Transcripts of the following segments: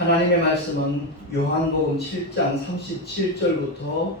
하나님의 말씀은 요한복음 7장 37절부터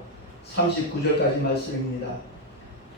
39절까지 말씀입니다.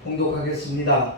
봉독하겠습니다.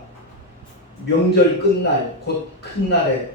명절 끝날 곧 큰 날에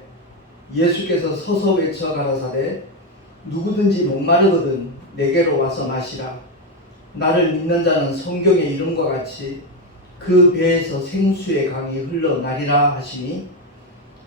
예수께서 서서 외쳐 가라사대 누구든지 목마르거든 내게로 와서 마시라. 나를 믿는 자는 성경의 이름과 같이 그 배에서 생수의 강이 흘러나리라 하시니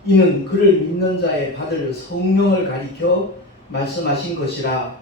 이는 그를 믿는 자의 받을 성령을 가리켜 말씀하신 것이라.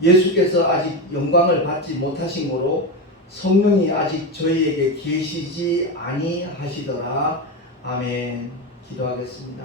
예수께서 아직 영광을 받지 못하신 고로 성령이 아직 저희에게 계시지 아니하시더라. 아멘. 기도하겠습니다.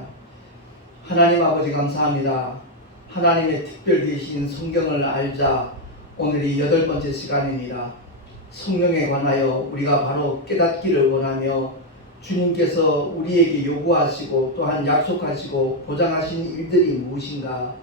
하나님 아버지 감사합니다. 하나님의 특별 계신 성경을 알자. 오늘이 8번째 시간입니다. 성령에 관하여 우리가 바로 깨닫기를 원하며 주님께서 우리에게 요구하시고 또한 약속하시고 보장하신 일들이 무엇인가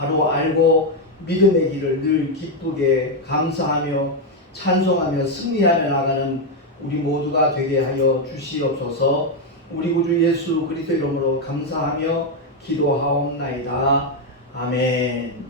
바로 알고 믿음의 길을 늘 기쁘게 감사하며 찬송하며 승리하며 나가는 우리 모두가 되게 하여 주시옵소서. 우리 구주 예수 그리스도 이름으로 감사하며 기도하옵나이다. 아멘.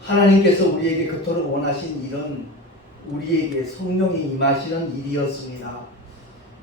하나님께서 우리에게 그토록 원하신 일은 우리에게 성령이 임하시는 일이었습니다.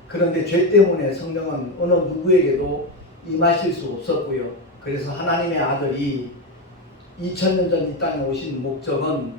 그런데 죄 때문에 성령은 어느 누구에게도 임하실 수 없었고요. 그래서 하나님의 아들이 2000년 전 이 땅에 오신 목적은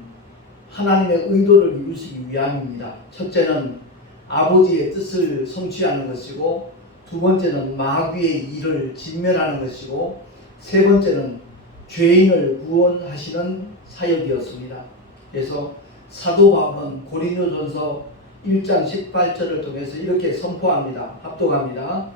하나님의 의도를 이루시기 위함입니다. 첫째는 아버지의 뜻을 성취하는 것이고, 두 번째는 마귀의 일을 진멸하는 것이고, 세 번째는 죄인을 구원하시는 사역이었습니다. 그래서 사도 바울은 고린도전서 1장 18절을 통해서 이렇게 선포합니다. 합독합니다.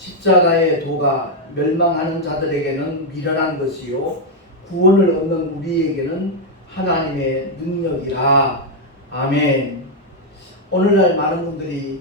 십자가의 도가 멸망하는 자들에게는 미련한 것이요 구원을 얻는 우리에게는 하나님의 능력이라. 아멘. 오늘날 많은 분들이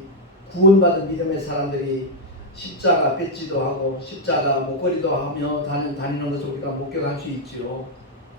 구원받은 믿음의 사람들이 십자가 뺏지도 하고 십자가 목걸이도 하며 다니는 것을 우리가 목격할 수 있지요.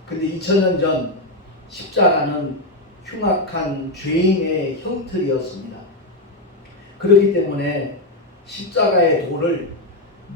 근데 2000년 전 십자가는 흉악한 죄인의 형틀이었습니다. 그렇기 때문에 십자가의 도를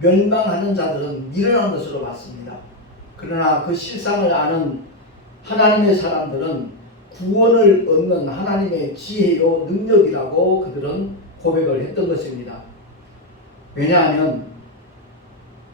멸망하는 자들은 미련한 것으로 봤습니다. 그러나 그 실상을 아는 하나님의 사람들은 구원을 얻는 하나님의 지혜요 능력이라고 그들은 고백을 했던 것입니다. 왜냐하면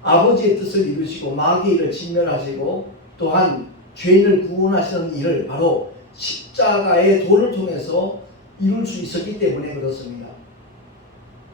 아버지의 뜻을 이루시고 마귀의 일을 진멸하시고 또한 죄인을 구원하시는 일을 바로 십자가의 도를 통해서 이룰 수 있었기 때문에 그렇습니다.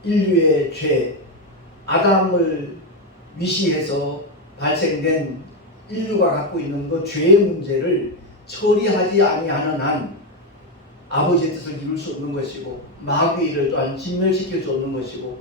인류의 죄, 아담을 위시해서 발생된 인류가 갖고 있는 그 죄의 문제를 처리하지 아니하는 한 아버지의 뜻을 이룰 수 없는 것이고 마귀의 일을 또한 진멸시킬 수 없는 것이고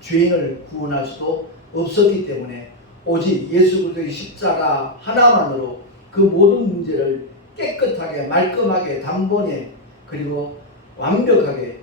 죄인을 구원할 수도 없었기 때문에 오직 예수 그리스도의 십자가 하나만으로 그 모든 문제를 깨끗하게 말끔하게 단번에 그리고 완벽하게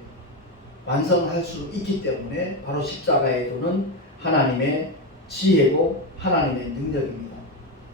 완성할 수 있기 때문에 바로 십자가의 도는 하나님의 지혜고 하나님의 능력입니다.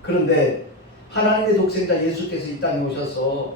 그런데 하나님의 독생자 예수께서 이 땅에 오셔서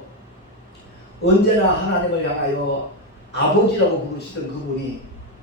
언제나 하나님을 향하여 아버지라고 부르시던 그분이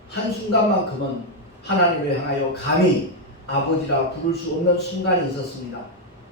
한순간만큼은 하나님을 향하여 감히 아버지라 부를 수 없는 순간이 있었습니다.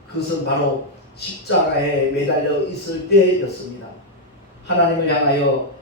그것은 바로 십자가에 매달려 있을 때였습니다. 하나님을 향하여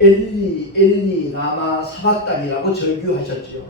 엘리 엘리 라마 사박단이라고 절규하셨지요.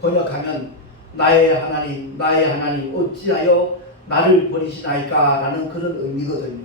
번역하면 나의 하나님 어찌하여 나를 버리시나이까 라는 그런 의미거든요.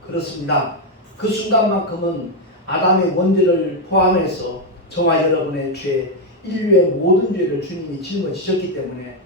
그렇습니다. 그 순간만큼은 아담의 원죄를 포함해서 저와 여러분의 죄, 인류의 모든 죄를 주님이 짊어지셨기 때문에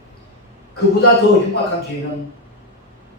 그보다 더 흉악한 죄는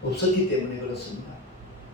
없었기 때문에 그렇습니다.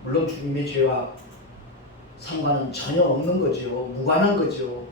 물론 주님의 죄와 상관은 전혀 없는 거죠. 무관한 거죠.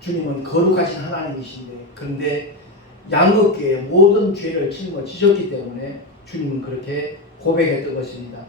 주님은 거룩하신 하나님이신데, 그런데 양겁게 모든 죄를 짊어지셨기 때문에 주님은 그렇게 고백했던 것입니다.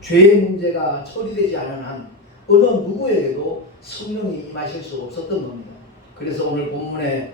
죄의 문제가 처리되지 않은 한 어느 누구에게도 성령이 임하실 수 없었던 겁니다. 그래서 오늘 본문에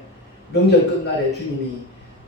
명절 끝날에 주님이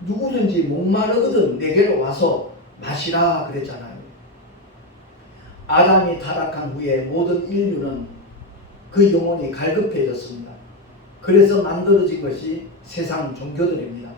누구든지 목마르거든 내게로 와서 마시라 그랬잖아요. 아담이 타락한 후에 모든 인류는 그 영혼이 갈급해졌습니다. 그래서 만들어진 것이 세상 종교들입니다.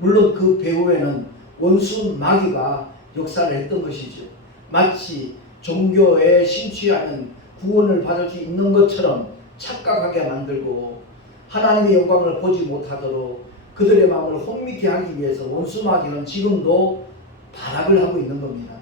물론 그 배후에는 원수 마귀가 역사를 했던 것이죠. 마치 종교에 심취하면 구원을 받을 수 있는 것처럼 착각하게 만들고 하나님의 영광을 보지 못하도록 그들의 마음을 혼미케 하기 위해서 원수 마귀는 지금도 발악을 하고 있는 겁니다.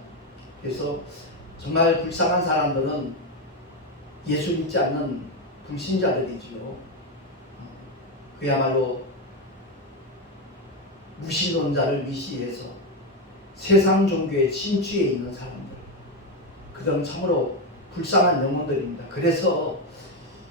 그래서 정말 불쌍한 사람들은 예수 믿지 않는 불신자들이지요. 그야말로 무신론자를 미시해서 세상 종교에 심취해 있는 사람들, 그들은 참으로 불쌍한 영혼들입니다. 그래서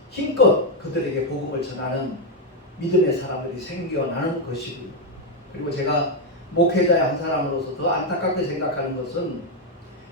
힘껏 그들에게 복음을 전하는 믿음의 사람들이 생겨나는 것이고요. 그리고 제가 목회자의 한 사람으로서 더 안타깝게 생각하는 것은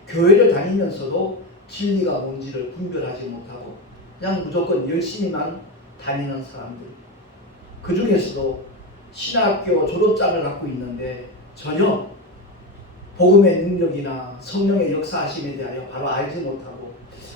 교회를 다니면서도 진리가 뭔지를 분별하지 못하고 그냥 무조건 열심히만 다니는 사람들, 그 중에서도 신학교 졸업장을 갖고 있는데 전혀 복음의 능력이나 성령의 역사하심에 대하여 바로 알지 못하고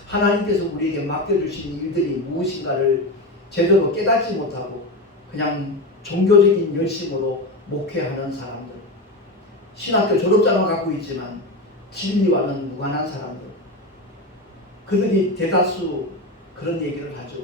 하나님께서 우리에게 맡겨주신 일들이 무엇인가를 제대로 깨닫지 못하고 그냥 종교적인 열심으로 목회하는 사람들, 신학교 졸업장을 갖고 있지만 진리와는 무관한 사람들, 그들이 대다수 그런 얘기를 하죠.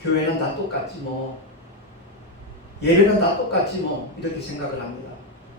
교회는 다 똑같지 뭐, 예배는 다 똑같지 뭐, 이렇게 생각을 합니다.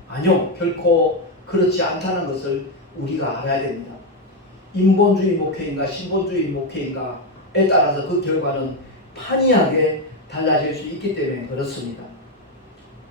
아니요, 결코 그렇지 않다는 것을 우리가 알아야 됩니다. 인본주의 목회인가 신본주의 목회인가에 따라서 그 결과는 판이하게 달라질 수 있기 때문에 그렇습니다.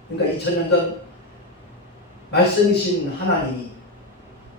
그러니까 2000년 전 말씀이신 하나님이,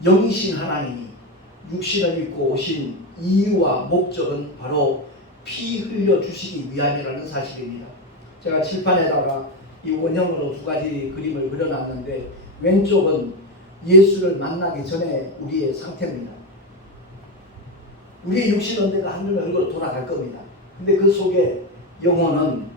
영이신 하나님이 육신을 입고 오신 이유와 목적은 바로 피 흘려 주시기 위함이라는 사실입니다. 제가 칠판에다가 이 원형으로 두 가지 그림을 그려놨는데, 왼쪽은 예수를 만나기 전에 우리의 상태입니다. 우리의 육신은 언젠가 하늘의 얼굴로 돌아갈 겁니다. 근데 그 속에 영혼은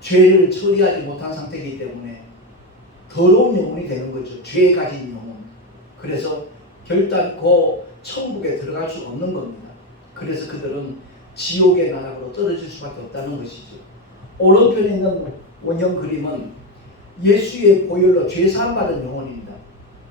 죄를 처리하지 못한 상태이기 때문에 더러운 영혼이 되는 거죠. 죄 가진 영혼. 그래서 결단코 천국에 들어갈 수 없는 겁니다. 그래서 그들은 지옥의 나락으로 떨어질 수밖에 없다는 것이죠. 오른편에 있는 원형 그림은 예수의 보혈로 죄 사함 받은 영혼입니다.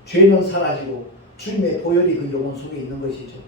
죄는 사라지고 주님의 보혈이 그 영혼 속에 있는 것이죠.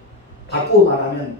바꾸어 말하면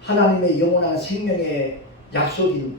하나님의 영원한 생명의 약속인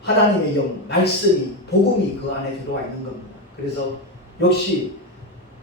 하나님의 영, 말씀이, 복음이 그 안에 들어와 있는 겁니다. 그래서 역시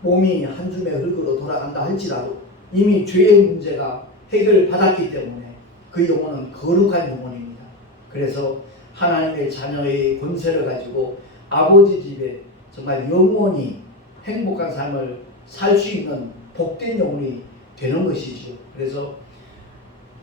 몸이 한 줌의 흙으로 돌아간다 할지라도 이미 죄의 문제가 해결받았기 때문에 그 영혼은 거룩한 영혼입니다. 그래서 하나님의 자녀의 권세를 가지고 아버지 집에 정말 영원히 행복한 삶을 살 수 있는 복된 영혼이 되는 것이죠. 그래서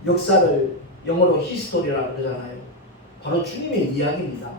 역사를 영어로 히스토리라고 그러잖아요. 바로 주님의 이야기입니다.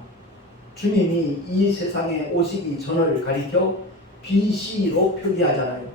주님이 이 세상에 오시기 전을 가리켜 BC로 표기하잖아요.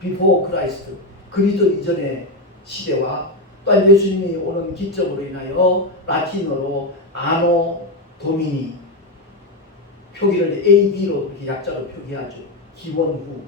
Before Christ, 그리스도 이전의 시대와 또한 예수님이 오는 기점으로 인하여 라틴어로 아노 도미니 표기를 AD로 이렇게 약자로 표기하죠. 기원 후.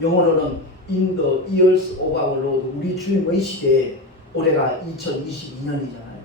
영어로는 In the years of our Lord, 우리 주님의 시대에 올해가 2022년이잖아요.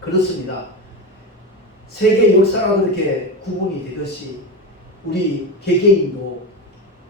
그렇습니다. 세계 역사가 그렇게 구분이 되듯이 우리 개개인도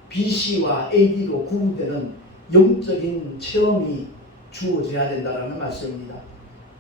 BC와 AD로 구분되는 영적인 체험이 주어져야 된다는 말씀입니다.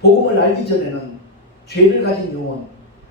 복음을 알기 전에는 죄를 가진 영혼,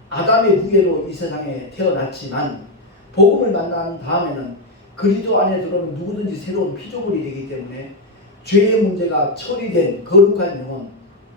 아담의 후예로 이 세상에 태어났지만 복음을 만난 다음에는 그리스도 안에 들어오는 누구든지 새로운 피조물이 되기 때문에 죄의 문제가 처리된 거룩한 영혼,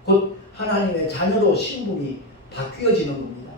곧 하나님의 자녀로 신분이 바뀌어지는 겁니다.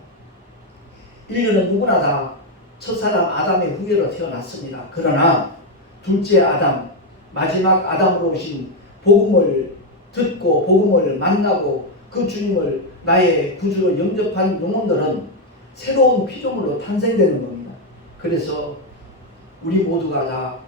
인류는 누구나 다 첫사람 아담의 후예로 태어났습니다. 그러나 둘째 아담, 마지막 아담으로 오신 복음을 듣고 복음을 만나고 그 주님을 나의 구주로 영접한 영혼들은 새로운 피조물로 탄생되는 겁니다. 그래서 우리 모두가 다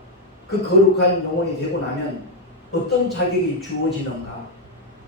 그 거룩한 영혼이 되고 나면 어떤 자격이 주어지는가?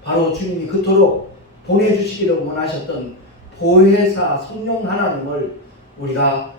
바로 주님이 그토록 보내주시기를 원하셨던 보혜사 성령 하나님을 우리가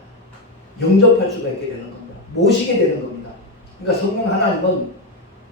영접할 수가 있게 되는 겁니다. 모시게 되는 겁니다. 그러니까 성령 하나님은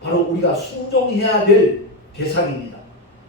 바로 우리가 순종해야 될 대상입니다.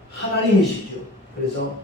하나님이시죠. 그래서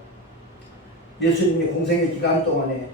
예수님이 공생의 기간 동안에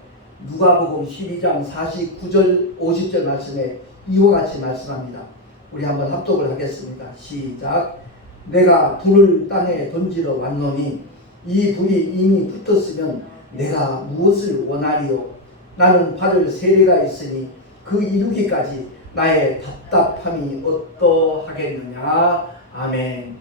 누가복음 12장 49절 50절 말씀에 이와 같이 말씀합니다. 우리 한번 합독을 하겠습니다. 시작. 내가 불을 땅에 던지러 왔노니 이 불이 이미 붙었으면 내가 무엇을 원하리요? 나는 받을 세례가 있으니 그 이루기까지 나의 답답함이 어떠하겠느냐. 아멘.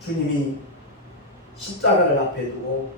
주님이 십자가를 앞에 두고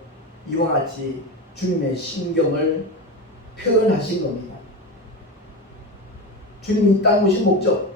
이와 같이 주님의 심경을 표현하신 겁니다. 주님이 이 땅에 오신 목적,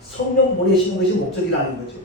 성령 보내시는 것이 목적이라는 거죠.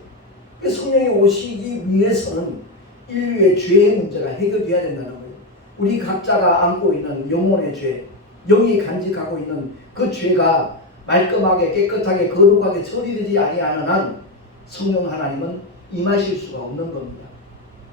성령이 오시기 위해서는 인류의 죄의 문제가 해결돼야 된다는 거예요. 우리 각자가 안고 있는 영혼의 죄, 영이 간직하고 있는 그 죄가 말끔하게 깨끗하게 거룩하게 처리되지 아니하는 한 성령 하나님은 임하실 수가 없는 겁니다.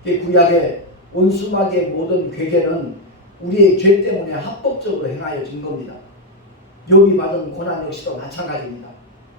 구약의 원수마귀의 모든 괴계는 우리의 죄 때문에 합법적으로 행하여진 겁니다. 욥이 받은 고난 역시도 마찬가지입니다.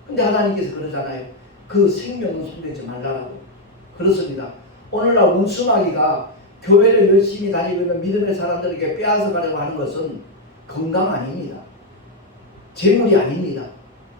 근데 하나님께서 그러잖아요. 그 생명은 손대지 말라라고. 그렇습니다. 오늘날 원수마귀가 교회를 열심히 다니고 있는 믿음의 사람들에게 빼앗아 가려고 하는 것은 건강 아닙니다. 재물이 아닙니다.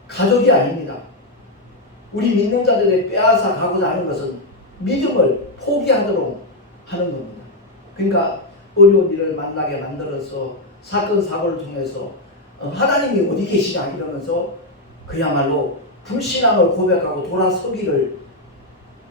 가족이 아닙니다. 우리 믿는 자들의 빼앗아 가고자 하는 것은 믿음을 포기하도록 하는 겁니다. 그러니까 어려운 일을 만나게 만들어서 사건 사고를 통해서 하나님이 어디 계시냐 이러면서 그야말로 불신앙을 고백하고 돌아서기를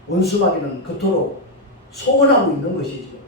원수마귀는 그토록 소원하고 있는 것이죠.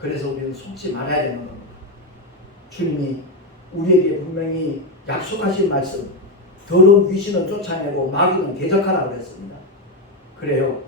그래서 우리는 속지 말아야 되는 겁니다. 주님이 우리에게 분명히 약속하신 말씀, 더러운 귀신은 쫓아내고 마귀는 대적하라고 그랬습니다. 그래요.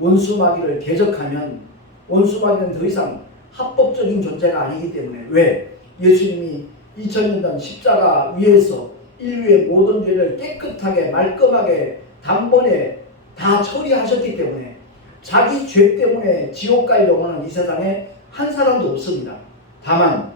원수마귀를 대적하면 원수마귀는 더 이상 합법적인 존재가 아니기 때문에. 왜? 예수님이 2000년 전 십자가 위에서 인류의 모든 죄를 깨끗하게 말끔하게 단번에 다 처리하셨기 때문에 자기 죄 때문에 지옥 갈 영혼은 이 세상에 한 사람도 없습니다. 다만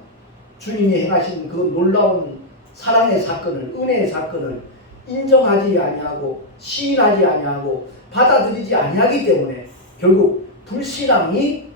주님이 행하신 그 놀라운 사랑의 사건을, 은혜의 사건을 인정하지 아니하고 시인하지 아니하고 받아들이지 아니하기 때문에 결국 불신앙이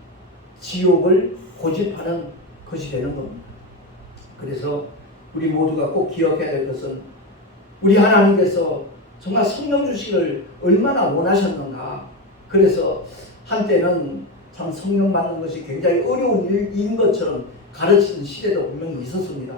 지옥을 고집하는 것이 되는 겁니다. 그래서 우리 모두가 꼭 기억해야 될 것은 우리 하나님께서 정말 성령 주시기를 얼마나 원하셨는가. 그래서 한때는 참 성령 받는 것이 굉장히 어려운 일인 것처럼 가르치는 시대도 분명히 있었습니다.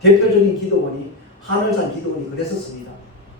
대표적인 기도원이 하늘산 기도원이 그랬었습니다.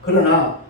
그러나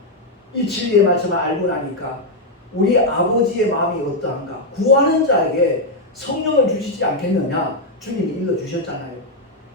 이 진리의 말씀을 알고 나니까 우리 아버지의 마음이 어떠한가. 구하는 자에게 성령을 주시지 않겠느냐. 주님이 일러주셨잖아요.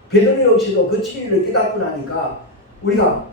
베드로 역시도 그 진리를 깨닫고 나니까 우리가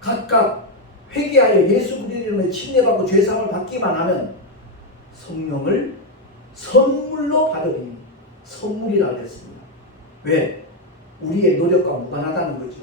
각각 회개하여 예수 그리스도의 이름에 침례받고 죄사함을 받기만 하면 성령을 선물로 받으리니, 선물이라고 했습니다. 왜? 우리의 노력과 무관하다는 거죠.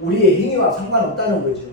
우리의 행위와 상관없다는 거죠.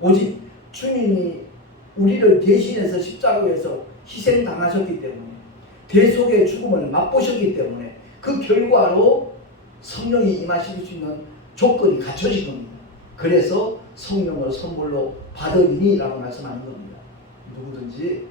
오직 주님이 우리를 대신해서 십자가에서 희생당하셨기 때문에, 대속의 죽음을 맛보셨기 때문에 그 결과로 성령이 임하실 수 있는 조건이 갖춰진 겁니다. 그래서 성령을 선물로 받으리니 라고 말씀하는 겁니다. 누구든지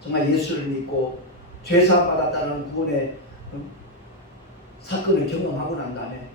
정말 예수를 믿고 죄사함 받았다는 구원의 사건을 경험하고 난 다음에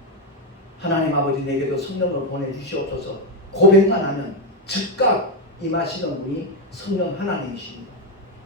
하나님 아버지 내게도 성령을 보내주시옵소서 고백만 하면 즉각 임하시는 분이 성령 하나님이십니다.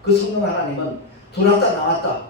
그 성령 하나님은 돌았다 나왔다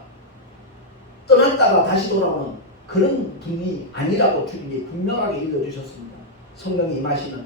떠났다가 다시 돌아오는 그런 분이 아니라고 주님이 분명하게 일러주셨습니다. 성령이 임하시는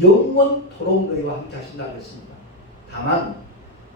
영원토록 너희와 함께 하신다고 했습니다. 다만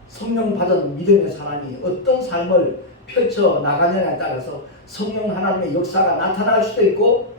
성령 받은 믿음의 사람이 어떤 삶을 펼쳐 나가느냐에 따라서 성령 하나님의 역사가 나타날 수도 있고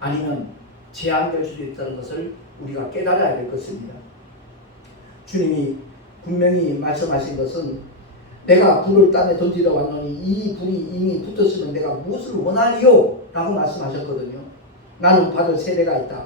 아니면 제한될 수도 있다는 것을 우리가 깨달아야 될 것입니다. 주님이 분명히 말씀하신 것은 내가 불을 땅에 던지러 왔노니 이 불이 이미 붙었으면 내가 무엇을 원하리요? 라고 말씀하셨거든요. 나는 받을 세례가 있다.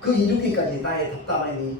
그 이루기까지 나의 답답함이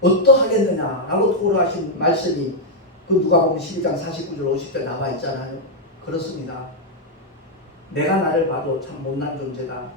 어떠하겠느냐 라고 토로하신 말씀이 그 누가복음 12장 49절 50절 나와 있잖아요. 그렇습니다. 내가 나를 봐도 참 못난 존재다.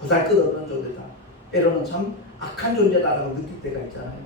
보잘것없는 존재다. 때로는 참 악한 존재다라고 느낄 때가 있잖아요.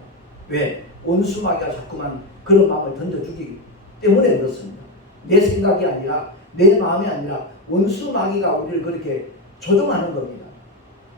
왜? 원수마귀가 자꾸만 그런 마음을 던져주기 때문에 그렇습니다. 내 생각이 아니라 내 마음이 아니라 원수마귀가 우리를 그렇게 조종하는 겁니다.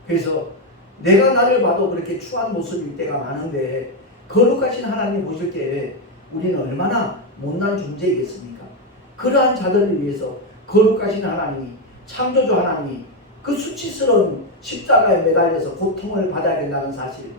그래서 내가 나를 봐도 그렇게 추한 모습일 때가 많은데 거룩하신 하나님 보실 때 우리는 얼마나 못난 존재이겠습니까? 그러한 자들을 위해서 거룩하신 하나님이, 창조주 하나님이 그 수치스러운 십자가에 매달려서 고통을 받아야 된다는 사실,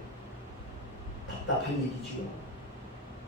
답답한 일이지요.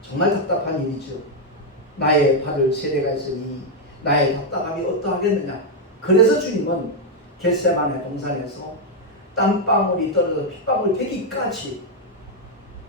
정말 답답한 일이죠. 나의 발을 세례가 있으니 나의 답답함이 어떠하겠느냐. 그래서 주님은 겟세마네 동산에서 땀방울이 떨어져 핏방울 되기까지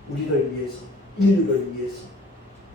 우리를 위해서, 인류를 위해서,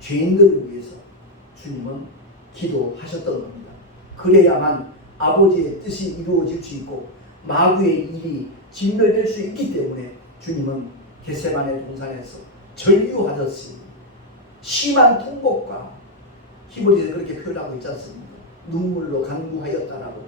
죄인들을 위해서 주님은 기도하셨던 겁니다. 그래야만 아버지의 뜻이 이루어질 수 있고 마귀의 일이 진멸될 수 있기 때문에 주님은 겟세마네 동산에서 전류하듯이 심한 통곡과 히브리서 그렇게 표현하고 있지 않습니까? 눈물로 간구하였다라고.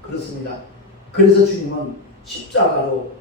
그렇습니다. 그래서 주님은 십자가로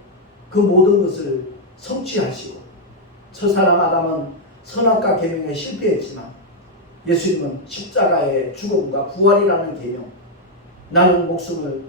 그 모든 것을 성취하시고, 첫사람 아담은 선악과 계명에 실패했지만 예수님은 십자가의 죽음과 부활이라는 계명, 나는 목숨을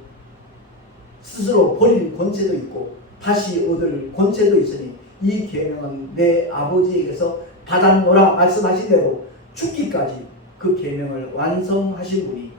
스스로 버릴 권세도 있고 다시 얻을 권세도 있으니 이 계명은 내 아버지에게서 받았노라 말씀하신 대로 죽기까지 그 계명을 완성하신 분이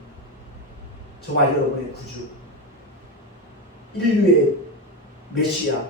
저와 여러분의 구주, 인류의 메시아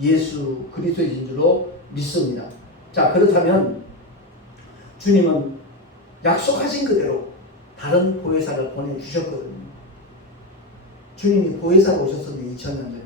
예수 그리스도이신 줄로 믿습니다. 자, 그렇다면 주님은 약속하신 그대로 다른 보혜사를 보내주셨거든요. 주님이 보혜사로 오셨었는데 2000년 전에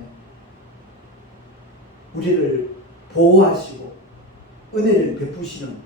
우리를 보호하시고 은혜를 베푸시는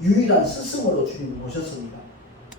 유일한 스승으로 주님이 오셨습니다.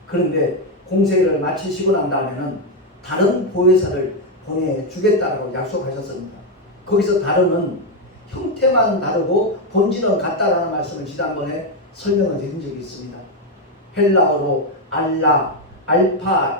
그런데 공생애를 마치시고 난 다음에는 다른 보혜사를 보내주겠다라고 약속하셨습니다. 거기서 다른은 형태만 다르고 본질은 같다라는 말씀을 지난번에 설명을 드린 적이 있습니다. 헬라어로 알라, 알파,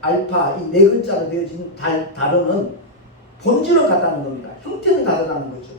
알파 이 네 글자로 되어진 다른은 본질은 같다는 겁니다. 형태는 다르다는 거죠.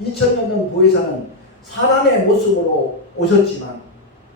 2000년 전 보혜사는 사람의 모습으로 오셨지만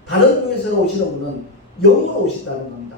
다른 보혜사로 오시는 분은 영으로 오신다는 겁니다.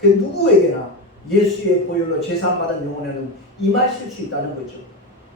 그 누구에게나 예수의 보혈로 죄사함받은 영혼에는 임하실 수 있다는 거죠.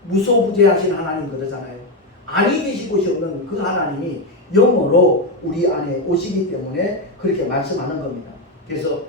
무소부재하신 하나님 그러잖아요. 아니 계신 곳이 없는 그 하나님이 영으로 우리 안에 오시기 때문에 그렇게 말씀하는 겁니다. 그래서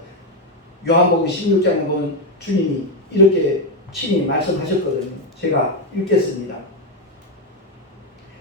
요한복음 16장에 보면 주님이 이렇게 친히 말씀하셨거든요. 제가 읽겠습니다.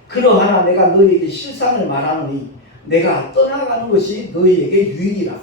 그러하나 내가 너희에게 실상을 말하노니 내가 떠나가는 것이 너희에게 유익이라.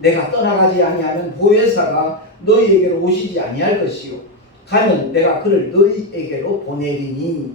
내가 떠나가지 아니하면 보혜사가 너희에게로 오시지 아니할 것이요 가면 내가 그를 너희에게로 보내리니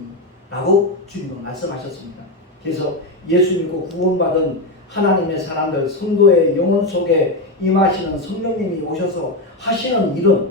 라고 주님은 말씀하셨습니다. 그래서 예수 믿고 구원받은 하나님의 사람들, 성도의 영혼 속에 임하시는 성령님이 오셔서 하시는 일은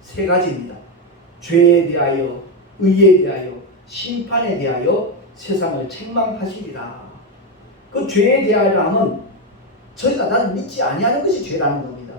세 가지입니다. 죄에 대하여, 의에 대하여, 심판에 대하여 세상을 책망하시리라. 그 죄에 대하여 하면 저희가 나는 믿지 아니하는 것이 죄라는 겁니다.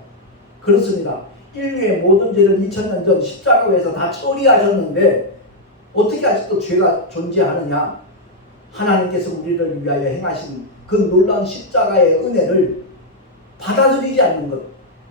그렇습니다. 인류의 모든 죄를 2000년 전 십자가에서 다 처리하셨는데 어떻게 아직도 죄가 존재하느냐? 하나님께서 우리를 위하여 행하신 그 놀라운 십자가의 은혜를 받아들이지 않는 것,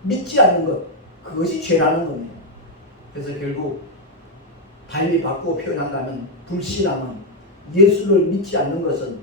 믿지 않는 것, 그것이 죄라는 겁니다. 그래서 결국 달리 바꾸어 표현한다면 불신앙은 예수를 믿지 않는 것은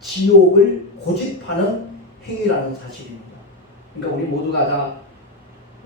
지옥을 고집하는 행위라는 사실입니다. 그러니까 우리 모두가 다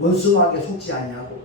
원수마귀에 속지 아니하고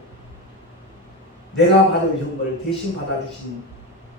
내가 받을 형벌을 대신 받아주신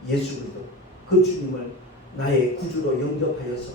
예수 그리스도 그 주님을 나의 구주로 영접하여서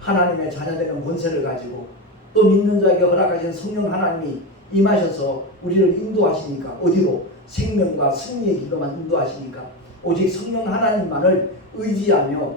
하나님의 자녀되는 권세를 가지고 또 믿는 자에게 허락하신 성령 하나님이 임하셔서 우리를 인도하시니까 어디로? 생명과 승리의 길로만 인도하시니까 오직 성령 하나님만을 의지하며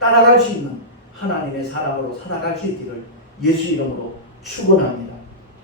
따라갈 수 있는 하나님의 사람으로 살아갈 수 있기를 예수 이름으로 축원합니다.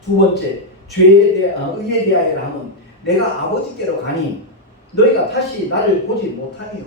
두 번째, 의에 대하여라 하면 내가 아버지께로 가니 너희가 다시 나를 보지 못하니요.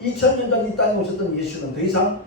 2000년 전 이 땅에 오셨던 예수는 더 이상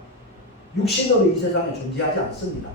육신으로 이 세상에 존재하지 않습니다.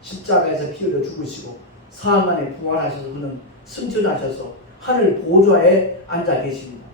십자가에서 피 흘려 죽으시고 사흘 만에 부활하셔서 그는 승천하셔서 하늘 보좌에 앉아 계십니다.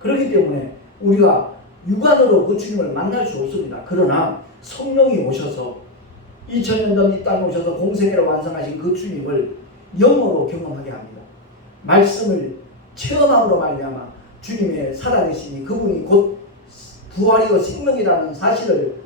그렇기 때문에 우리가 육안으로 그 주님을 만날 수 없습니다. 그러나 성령이 오셔서 2000년 전 이 땅에 오셔서 공생애를 완성하신 그 주님을 영으로 경험하게 합니다. 말씀을 체험함으로 말미암아 주님의 살아계시니 그분이 곧 부활이고 생명이라는 사실을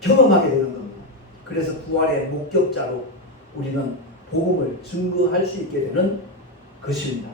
경험하게 되는 겁니다. 그래서 부활의 목격자로 우리는 복음을 증거할 수 있게 되는 것입니다.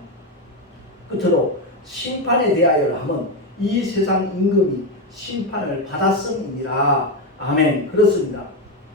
끝으로 심판에 대하여 하면 이 세상 임금이 심판을 받았음이니라. 아멘. 그렇습니다.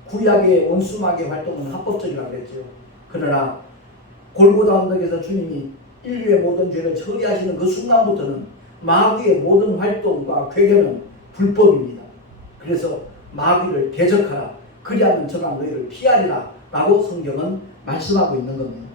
구약의 원수마귀의 활동은 합법적이라고 그랬죠. 그러나 골고다 언덕에서 주님이 인류의 모든 죄를 처리하시는 그 순간부터는 마귀의 모든 활동과 괴계는 불법입니다. 그래서 마귀를 대적하라. 그리하면 저가 너희를 피하리라. 라고 성경은 말씀하고 있는 겁니다.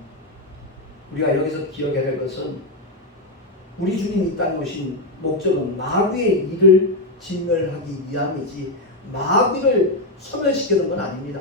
우리가 여기서 기억해야 될 것은 우리 주님이 이 땅에 오신 목적은 마귀의 일을 진멸하기 위함이지 마귀를 소멸시키는 건 아닙니다.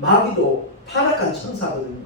마귀도 타락한 천사거든요.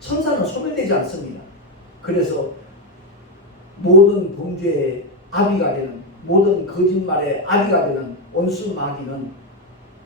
천사는 소멸되지 않습니다. 그래서 모든 범죄의 아비가 되는, 모든 거짓말의 아비가 되는 원수 마귀는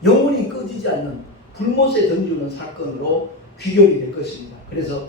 영원히 꺼지지 않는 불못에 던지는 사건으로 귀결이 될 것입니다. 그래서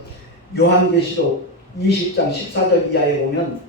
요한계시록 20장 14절 이하에 보면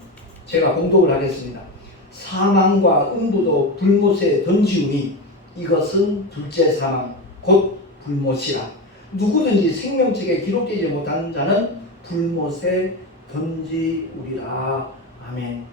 제가 봉독을 하겠습니다. 사망과 음부도 불못에 던지우니 이것은 둘째 사망 곧 불못이라. 누구든지 생명책에 기록되지 못하는 자는 불못에 던지우리라. 아멘.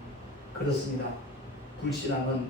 그렇습니다. 불신앙은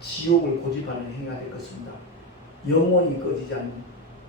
지옥을 고집하는 행위가 될 것입니다. 영원히 꺼지지 않는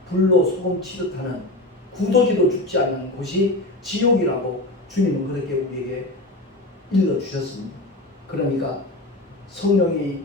불로 소금 치듯하는 굳어지도 죽지 않는 곳이 지옥이라고 주님은 그렇게 우리에게 일러주셨습니다. 그러니까 성령이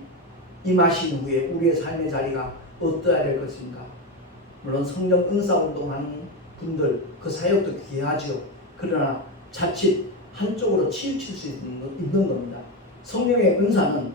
임하신 후에 우리의 삶의 자리가 어떠해야 될 것인가? 물론 성령 은사 운동하는 분들 그 사역도 귀하죠. 그러나 자칫 한쪽으로 치우칠 수 있는 겁니다. 성령의 은사는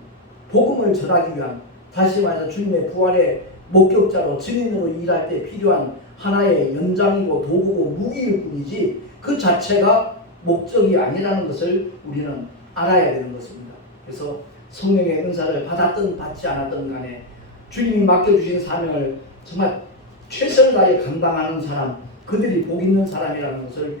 복음을 전하기 위한, 다시 말해서 주님의 부활의 목격자로 증인으로 일할 때 필요한 하나의 연장이고 도구고 무기일 뿐이지 그 자체가 목적이 아니라는 것을 우리는 알아야 되는 것입니다. 그래서 성령의 은사를 받았든 받지 않았든 간에 주님이 맡겨주신 사명을 정말 최선을 다해 감당하는 사람, 그들이 복 있는 사람이라는 것을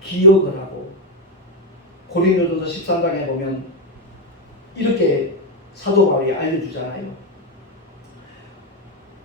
기억을 하고, 고린도전서 13장에 보면 이렇게 사도 바울이 알려주잖아요.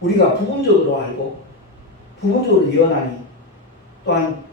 우리가 부분적으로 알고 부분적으로 예언하니 또한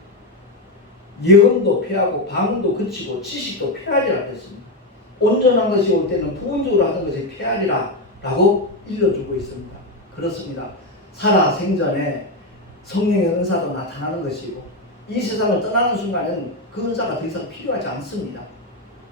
예언도 패하고 방언도 그치고 지식도 패하리라 했습니다. 온전한 것이 올 때는 부분적으로 하던 것이 패하리라 라고 일러주고 있습니다. 그렇습니다. 살아 생전에 성령의 은사도 나타나는 것이고 이 세상을 떠나는 순간은 그 은사가 더 이상 필요하지 않습니다.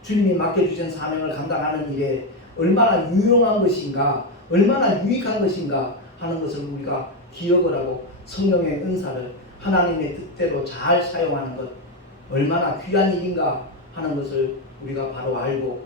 주님이 맡겨주신 사명을 감당하는 일에 얼마나 유용한 것인가, 얼마나 유익한 것인가 하는 것을 우리가 기억을 하고 성령의 은사를 하나님의 뜻대로 잘 사용하는 것 얼마나 귀한 일인가 하는 것을 우리가 바로 알고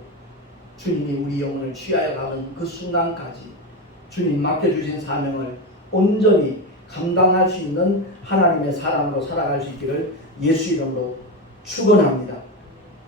주님이 우리 영혼을 취하여 가는 그 순간까지 주님 맡겨주신 사명을 온전히 감당할 수 있는 하나님의 사람으로 살아갈 수 있기를 예수 이름으로 축원합니다.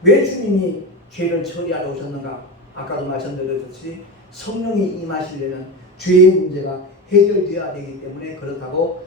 왜 주님이 죄를 처리하러 오셨는가? 아까도 말씀드렸듯이 성령이 임하시려면 죄의 문제가 해결되어야 되기 때문에 그렇다고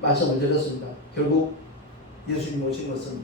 말씀을 드렸습니다. 결국 예수님 오신 것은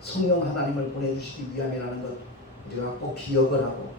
성령 하나님을 보내주시기 위함이라는 것 우리가 꼭 기억을 하고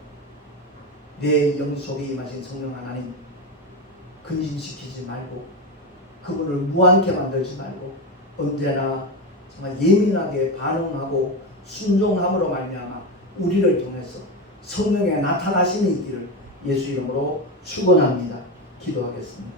내 영 속에 임하신 성령 하나님 근심시키지 말고 그분을 무안케 만들지 말고 언제나 정말 예민하게 반응하고 순종함으로 말미암아 우리를 통해서 성령의 나타나심이 있기를 예수 이름으로 축원합니다. 기도하겠습니다.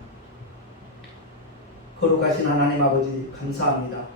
거룩하신 하나님 아버지 감사합니다.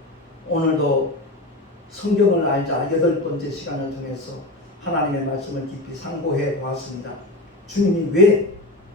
오늘도 성경을 알자 8번째 시간을 통해서 하나님의 말씀을 깊이 상고해 보았습니다. 주님이 왜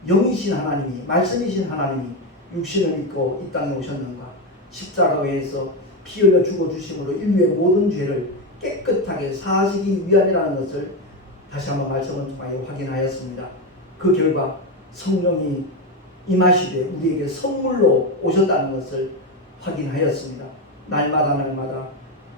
영이신 하나님이, 말씀이신 하나님이 육신을 입고 이 땅에 오셨는가? 십자가에서 피 흘려 죽어주심으로 인류의 모든 죄를 깨끗하게 사하시기 위함이라는 것을 다시 한번 말씀을 통하여 확인하였습니다. 그 결과 성령이 임하시되 우리에게 선물로 오셨다는 것을 확인하였습니다. 날마다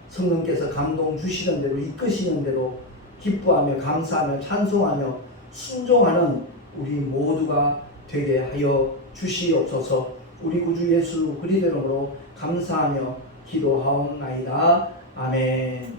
성령께서 감동 주시는 대로 이끄시는 대로 기뻐하며 감사하며 찬송하며 순종하는 우리 모두가 되게 하여 주시옵소서. 우리 구주 예수 그리스도 이름으로 감사하며 기도하옵나이다. 아멘.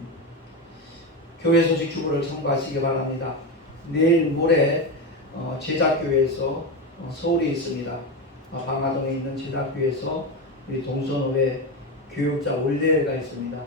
교회 소식 주보를 참고하시기 바랍니다. 내일 모레 제작교회에서 서울에 있습니다. 방화동에 있는 제작교회에서 우리 동선호회 교육자 올레가 있습니다.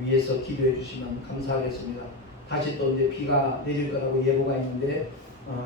위에서 기도해 주시면 감사하겠습니다. 다시 또 이제 비가 내릴 거라고 예보가 있는데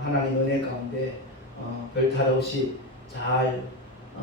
하나님 은혜 가운데 별탈 없이 잘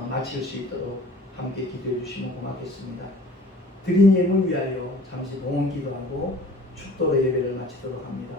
마칠 수 있도록 함께 기도해 주시면 고맙겠습니다. 드린 예물 위하여 잠시 봉헌 기도하고 축도로 예배를 마치도록 합니다.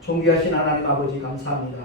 존귀하신 하나님 아버지 감사합니다.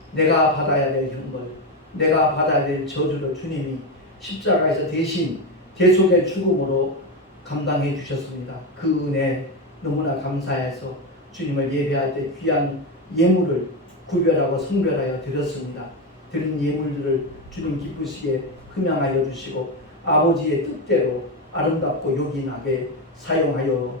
내가 받아야 될 형벌, 내가 받아야 될 저주를 주님이 십자가에서 대신 대속의 죽음으로 감당해 주셨습니다. 그 은혜 너무나 감사해서 주님을 예배할 때 귀한 예물을 구별하고 성별하여 드렸습니다. 드린 예물들을 주님 기쁘시게 흠양하여 주시고 아버지의 뜻대로 아름답고 요긴하게 사용하여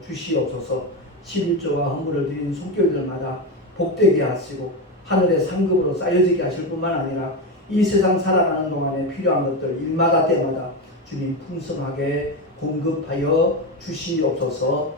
주시옵소서. 11조와 헌물을 드린 손길들마다 복되게 하시고 하늘의 상급으로 쌓여지게 하실 뿐만 아니라 이 세상 살아가는 동안에 필요한 것들 일마다 때마다 주님 풍성하게 공급하여 주시옵소서.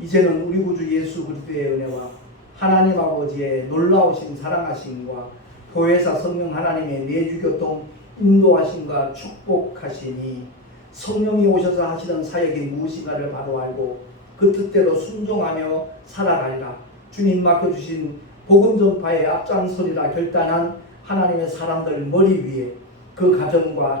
이제는 우리 구주 예수 그리스도의 은혜와 하나님 아버지의 놀라우신 사랑하심과 교회사 성령 하나님의 내주교통 인도하심과 축복하시니 성령이 오셔서 하시던 사역이 무엇인가를 바로 알고 그 뜻대로 순종하며 살아가리라. 주님 맡겨주신 복음 전파의 앞장서리라 결단한 하나님의 사람들 머리 위에 그 가정과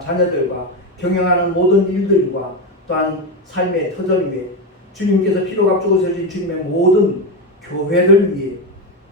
자녀들과 경영하는 모든 일들과 또한 삶의 터전 위에 주님께서 피로 값주고 세우신 주님의 모든 교회를 위해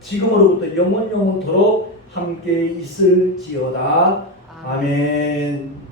지금으로부터 영원토록 함께 있을지어다. 아멘.